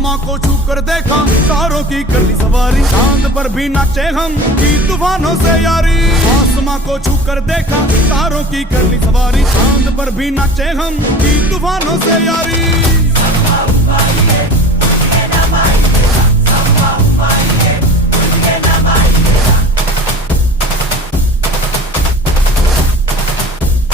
आसमां को छू कर देखा, तारों की कर ली सवारी, चांद पर भी नाचे हम की तूफानों से यारी। आसमां को छू कर देखा, तारों की कर ली सवारी, चांद पर भी नाचे हम की तूफानों से यारी।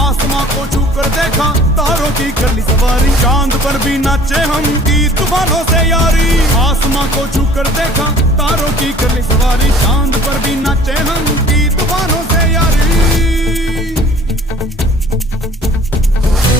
आसमां को छू कर देखा, तारों की कर ली सवारी, चांद पर भी नाचे हम की तूफानों से यारी। आसमां को छू कर देखा, तारों की कर ली सवारी, चांद पर भी नाचे हम की तूफानों से यारी।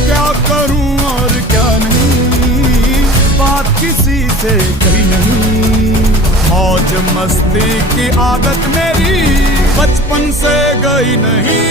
क्या करूं और क्या नहीं, बात किसी से कही नहीं। मौज मस्ती की आदत मेरी बचपन से गई नहीं।